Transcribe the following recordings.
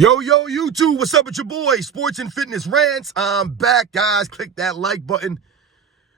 Yo, YouTube, what's up with your boy? Sports and Fitness Rants. I'm back, guys. Click that like button.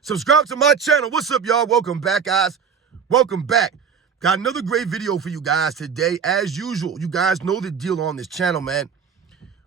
Subscribe to my channel. What's up, y'all? Welcome back, guys. Welcome back. Got another great video for you guys today. As usual, you guys know the deal on this channel, man.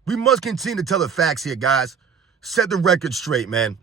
We must continue to tell the facts here, guys. Set the record straight, man.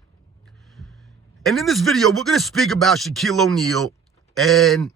And in this video, we're going to speak about Shaquille O'Neal and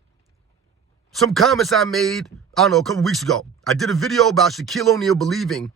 some comments I made, I don't know, a couple weeks ago. I did a video about Shaquille O'Neal believing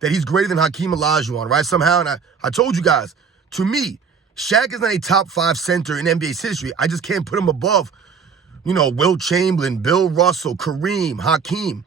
that he's greater than Hakeem Olajuwon, right? Somehow, and I told you guys, to me, Shaq is not a top 5 center in NBA's history. I just can't put him above, Will Chamberlain, Bill Russell, Kareem, Hakeem.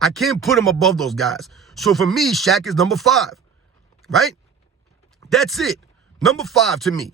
I can't put him above those guys. So for me, Shaq is number 5, right? That's it. Number 5 to me,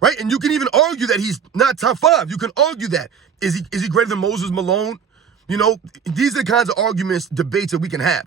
right? And you can even argue that he's not top 5. You can argue that. Is he greater than Moses Malone? These are the kinds of arguments, debates that we can have.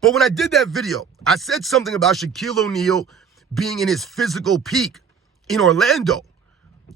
But when I did that video, I said something about Shaquille O'Neal being in his physical peak in Orlando.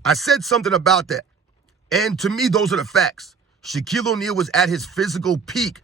I said something about that. And to me, those are the facts. Shaquille O'Neal was at his physical peak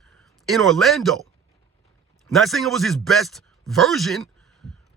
in Orlando. Not saying it was his best version,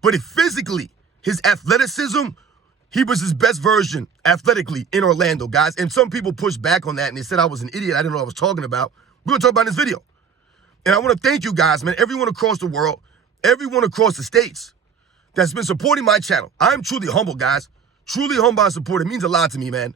but physically, his athleticism, he was his best version athletically in Orlando, guys. And some people pushed back on that and they said I was an idiot. I didn't know what I was talking about. We're going to talk about in this video. And I want to thank you guys, man, everyone across the world, everyone across the states that's been supporting my channel. I'm truly humble, guys. Truly humble by support. It means a lot to me, man.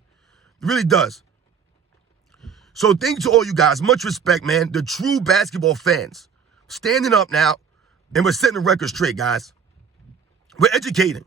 It really does. So thank you to all you guys. Much respect, man. The true basketball fans standing up now, and we're setting the record straight, guys. We're educating.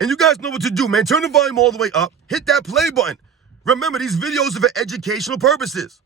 And you guys know what to do, man. Turn the volume all the way up. Hit that play button. Remember, these videos are for educational purposes.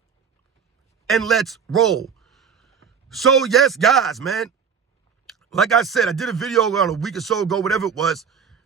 And let's roll. So, yes, guys, man. Like I said, I did a video around a week or so ago, whatever it was.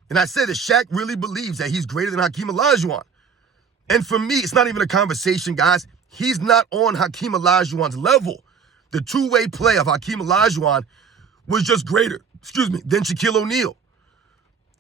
And I said that Shaq really believes that he's greater than Hakeem Olajuwon. And for me, it's not even a conversation, guys. He's not on Hakeem Olajuwon's level. The two-way play of Hakeem Olajuwon was just greater, than Shaquille O'Neal.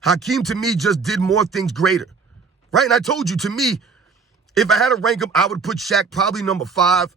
Hakeem, to me, just did more things greater, right? And I told you, to me, if I had to rank him, I would put Shaq probably number 5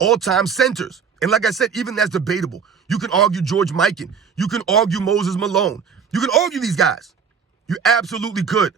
all-time centers. And like I said, even that's debatable. You can argue George Mikan. You can argue Moses Malone. You can argue these guys. You absolutely could.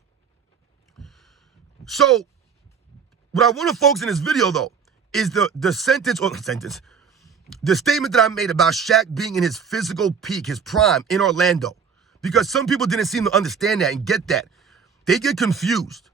So what I want to focus in this video, though, is the statement that I made about Shaq being in his physical peak, his prime in Orlando. Because some people didn't seem to understand that and get that. They get confused.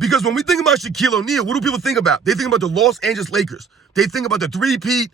Because when we think about Shaquille O'Neal, what do people think about? They think about the Los Angeles Lakers. They think about the three-peat,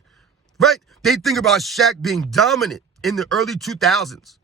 right? They think about Shaq being dominant in the early 2000s,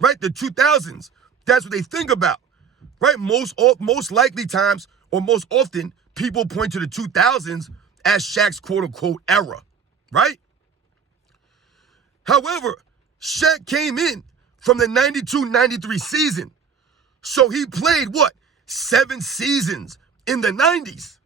right? The 2000s, that's what they think about, right? Most likely times, or most often, people point to the 2000s as Shaq's quote-unquote era, right? However, Shaq came in from the 92-93 season. So he played, 7 seasons in the 90s.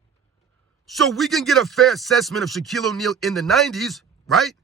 So we can get a fair assessment of Shaquille O'Neal in the 90s, right?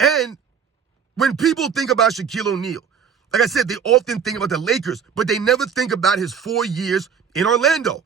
And when people think about Shaquille O'Neal, like I said, they often think about the Lakers, but they never think about his 4 years in Orlando.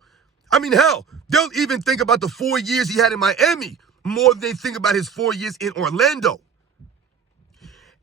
I mean, hell, they'll even think about the 4 years he had in Miami more than they think about his 4 years in Orlando.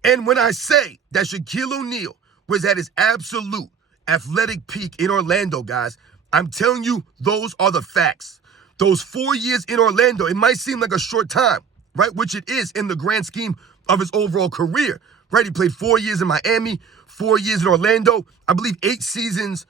And when I say that Shaquille O'Neal was at his absolute athletic peak in Orlando, guys, I'm telling you, those are the facts. Those 4 years in Orlando, it might seem like a short time, right? Which it is in the grand scheme of his overall career, right? He played 4 years in Miami, 4 years in Orlando, I believe 8 seasons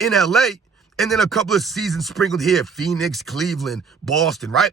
in LA, and then a couple of seasons sprinkled here, Phoenix, Cleveland, Boston, right?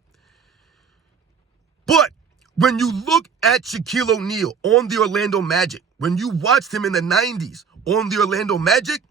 But when you look at Shaquille O'Neal on the Orlando Magic, when you watched him in the 90s on the Orlando Magic,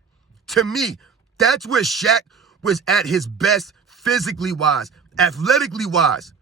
to me, that's where Shaq was at his best physically wise, athletically wise.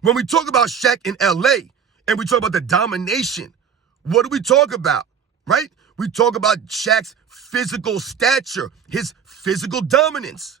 When we talk about Shaq in LA and we talk about the domination, what do we talk about, right? We talk about Shaq's physical stature, his physical dominance,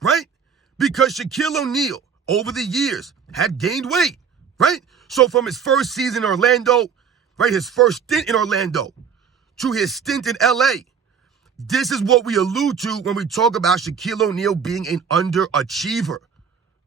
right? Because Shaquille O'Neal, over the years, had gained weight. Right? So from his first season in Orlando, right, his first stint in Orlando, to his stint in LA, this is what we allude to when we talk about Shaquille O'Neal being an underachiever,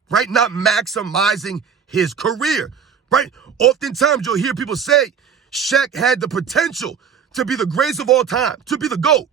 right? Not maximizing his career. right? Oftentimes you'll hear people say Shaq had the potential to be the greatest of all time, to be the GOAT,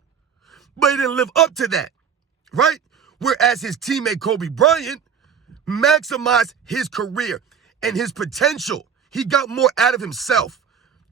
but he didn't live up to that, right? Whereas his teammate Kobe Bryant maximized his career and his potential. He got more out of himself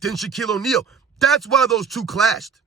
than Shaquille O'Neal. That's why those two clashed.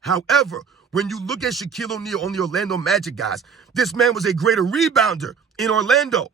However, when you look at Shaquille O'Neal on the Orlando Magic, guys, this man was a greater rebounder in Orlando.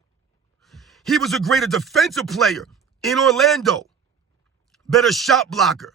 He was a greater defensive player in Orlando. Better shot blocker,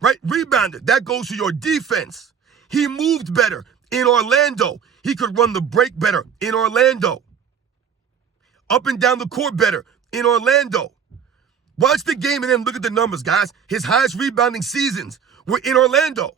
right? Rebounder, that goes to your defense. He moved better in Orlando. He could run the break better in Orlando. Up and down the court better in Orlando. Watch the game and then look at the numbers, guys. His highest rebounding seasons were in Orlando,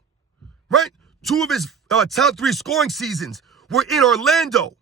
right? Two of his top 3 scoring seasons were in Orlando.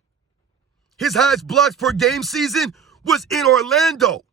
His highest blocks per game season was in Orlando.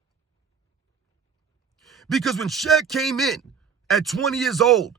Because when Shaq came in at 20 years old,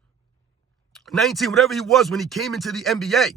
19, whatever he was when he came into the NBA,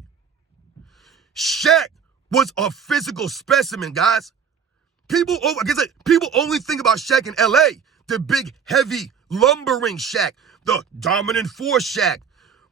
Shaq was a physical specimen, guys. People only think about Shaq in LA, the big, heavy, lumbering Shaq, the dominant force Shaq.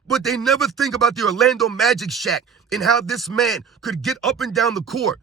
But they never think about the Orlando Magic Shaq and how this man could get up and down the court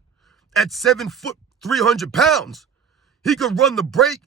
at 7 foot, 300 pounds. He could run the break.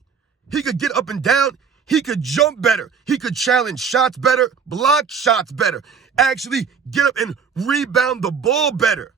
He could get up and down. He could jump better. He could challenge shots better, block shots better, actually get up and rebound the ball better.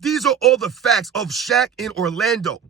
These are all the facts of Shaq in Orlando.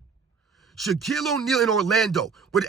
Shaquille O'Neal in Orlando was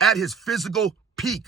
at his physical peak.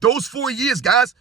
Those 4 years, guys,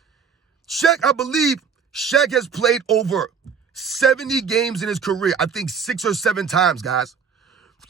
I believe Shaq has played over 70 games in his career. I think 6 or 7 times, guys.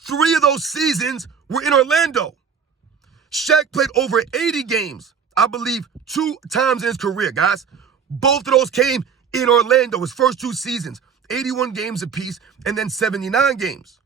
3 of those seasons were in Orlando. Shaq played over 80 games, I believe, 2 times in his career, guys. Both of those came in Orlando, his first 2 seasons, 81 games apiece, and then 79 games.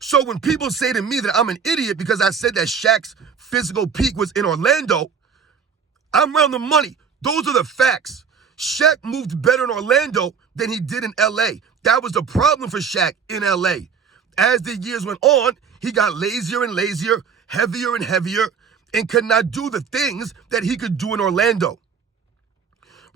So when people say to me that I'm an idiot because I said that Shaq's physical peak was in Orlando, I'm around the money. Those are the facts. Shaq moved better in Orlando than he did in LA. That was the problem for Shaq in LA. As the years went on, he got lazier and lazier, heavier and heavier, and could not do the things that he could do in Orlando.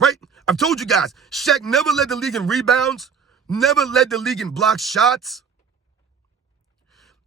Right? I've told you guys, Shaq never led the league in rebounds, never led the league in block shots.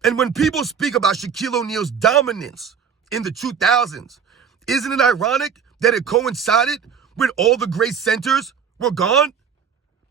And when people speak about Shaquille O'Neal's dominance in the 2000s, isn't it ironic that it coincided when all the great centers were gone?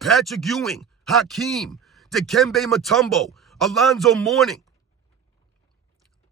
Patrick Ewing, Hakeem, Dikembe Mutombo, Alonzo Mourning,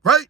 right?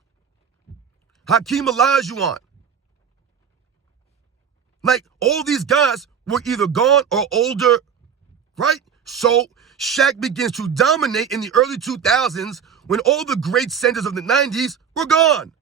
Hakeem Olajuwon. Like, all these guys were either gone or older, right? So Shaq begins to dominate in the early 2000s when all the great centers of the 90s were gone.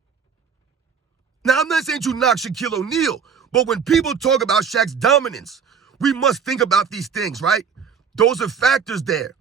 Now, I'm not saying to knock Shaquille O'Neal, but when people talk about Shaq's dominance, we must think about these things, right? Those are factors there.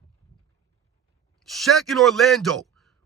Shaq in Orlando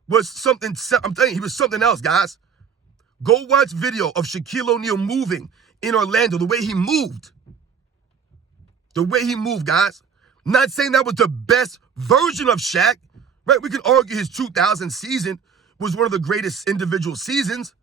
was something, I'm telling you, he was something else, guys. Go watch video of Shaquille O'Neal moving in Orlando, the way he moved. The way he moved, guys. Not saying that was the best version of Shaq, right? We can argue his 2000 season was one of the greatest individual seasons.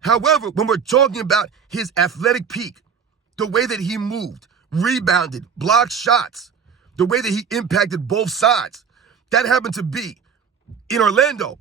However, when we're talking about his athletic peak, the way that he moved, rebounded, blocked shots, the way that he impacted both sides, that happened to be in Orlando.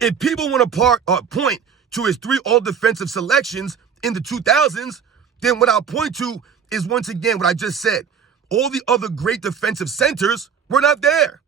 If people want to point to his 3 all-defensive selections in the 2000s, then what I'll point to is, once again, what I just said. All the other great defensive centers were not there.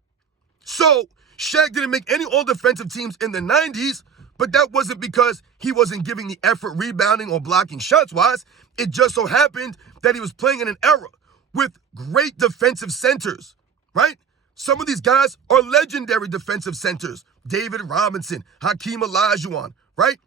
So Shaq didn't make any all-defensive teams in the 90s, but that wasn't because he wasn't giving the effort rebounding or blocking shots-wise. It just so happened that he was playing in an era with great defensive centers, right? Some of these guys are legendary defensive centers. David Robinson, Hakeem Olajuwon, right?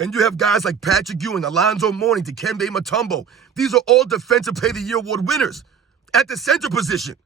And you have guys like Patrick Ewing, Alonzo Mourning, Dikembe Mutombo. These are all Defensive Player of the Year award winners at the center position.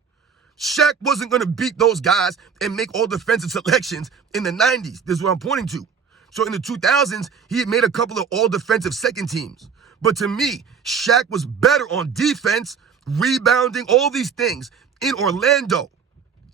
Shaq wasn't going to beat those guys and make all defensive selections in the 90s. This is what I'm pointing to. So in the 2000s, he had made a couple of all defensive second teams. But to me, Shaq was better on defense, rebounding, all these things in Orlando.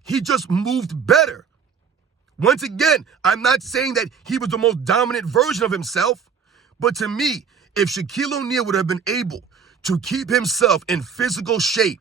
He just moved better. Once again, I'm not saying that he was the most dominant version of himself, but to me, if Shaquille O'Neal would have been able to keep himself in physical shape,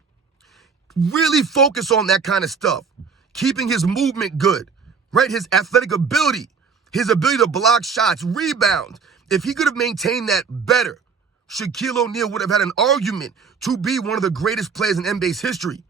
really focus on that kind of stuff, keeping his movement good, right? His athletic ability, his ability to block shots, rebound. If he could have maintained that better, Shaquille O'Neal would have had an argument to be one of the greatest players in NBA's history.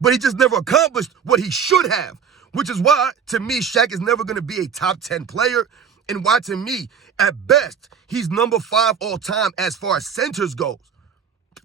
But he just never accomplished what he should have, which is why, to me, Shaq is never going to be a top 10 player, and why, to me, at best, he's number 5 all time as far as centers goes.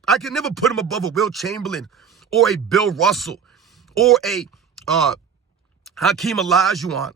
I can never put him above a Will Chamberlain or a Bill Russell or a Hakeem Olajuwon.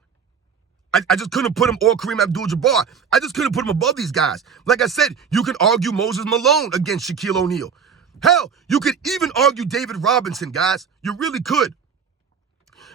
I just couldn't put him, or Kareem Abdul-Jabbar. I just couldn't put him above these guys. Like I said, you can argue Moses Malone against Shaquille O'Neal. Hell, you could even argue David Robinson, guys. You really could.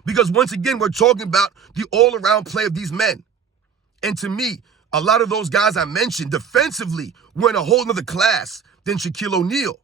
Because once again, we're talking about the all-around play of these men. And to me, a lot of those guys I mentioned defensively were in a whole nother class than Shaquille O'Neal.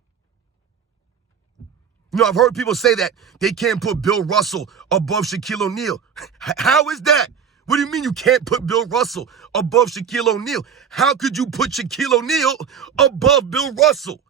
You know, I've heard people say that they can't put Bill Russell above Shaquille O'Neal. How is that? What do you mean you can't put Bill Russell above Shaquille O'Neal? How could you put Shaquille O'Neal above Bill Russell?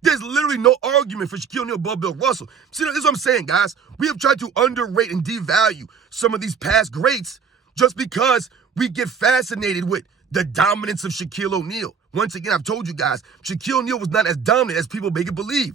There's literally no argument for Shaquille O'Neal above Bill Russell. See, this is what I'm saying, guys. We have tried to underrate and devalue some of these past greats just because we get fascinated with the dominance of Shaquille O'Neal. Once again, I've told you guys, Shaquille O'Neal was not as dominant as people make it believe.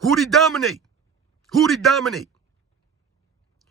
Who'd he dominate? Who'd he dominate?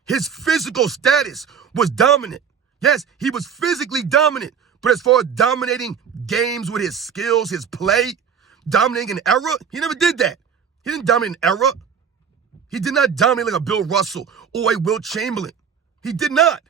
His physical status was dominant. Yes, he was physically dominant. But as far as dominating games with his skills, his play, dominating an era, he never did that. He didn't dominate an era. He did not dominate like a Bill Russell or a Will Chamberlain. He did not.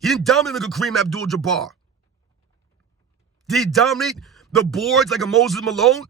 He didn't dominate like a Kareem Abdul-Jabbar. Did he dominate the boards like a Moses Malone?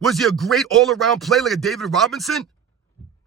Was he a great all-around player like a David Robinson?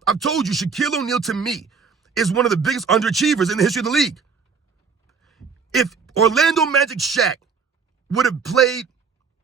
I've told you, Shaquille O'Neal, to me, is one of the biggest underachievers in the history of the league. If Orlando Magic Shaq would have played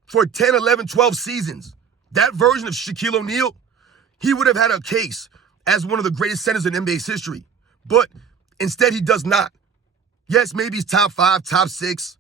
for 10, 11, 12 seasons, that version of Shaquille O'Neal, he would have had a case as one of the greatest centers in NBA's history. But instead, he does not. Yes, maybe he's top 5, top 6,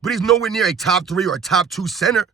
but he's nowhere near a top 3 or a top 2 center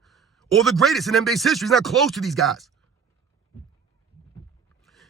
or the greatest in NBA's history. He's not close to these guys.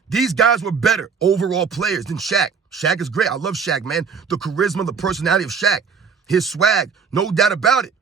These guys were better overall players than Shaq. Shaq is great. I love Shaq, man. The charisma, the personality of Shaq, his swag, no doubt about it.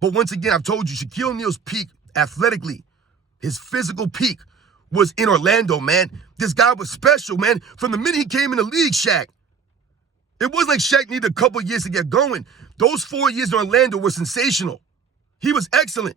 But once again, I've told you, Shaquille O'Neal's peak athletically, his physical peak was in Orlando, man. This guy was special, man. From the minute he came in the league, Shaq, it wasn't like Shaq needed a couple years to get going. Those 4 years in Orlando were sensational. He was excellent.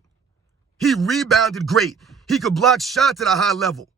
He rebounded great. He could block shots at a high level.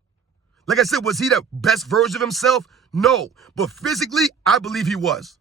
Like I said, was he the best version of himself? No. But physically, I believe he was.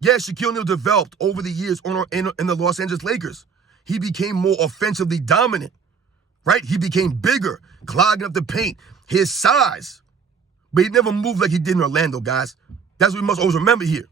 Yes, Shaquille O'Neal developed over the years in the Los Angeles Lakers. He became more offensively dominant, right? He became bigger, clogging up the paint, his size. But he never moved like he did in Orlando, guys. That's what we must always remember here.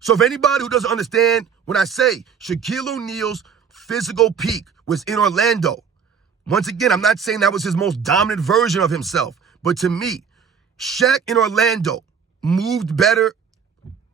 So if anybody who doesn't understand when I say Shaquille O'Neal's physical peak was in Orlando, once again, I'm not saying that was his most dominant version of himself. But to me, Shaq in Orlando moved better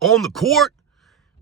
on the court,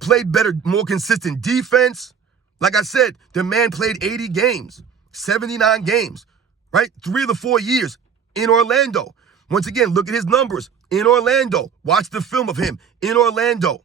played better, more consistent defense. Like I said, the man played 80 games, 79 games, right? 3 of the 4 years in Orlando. Once again, look at his numbers in Orlando. Watch the film of him in Orlando.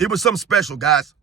It was something special, guys.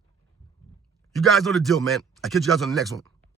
You guys know the deal, man. I'll catch you guys on the next one.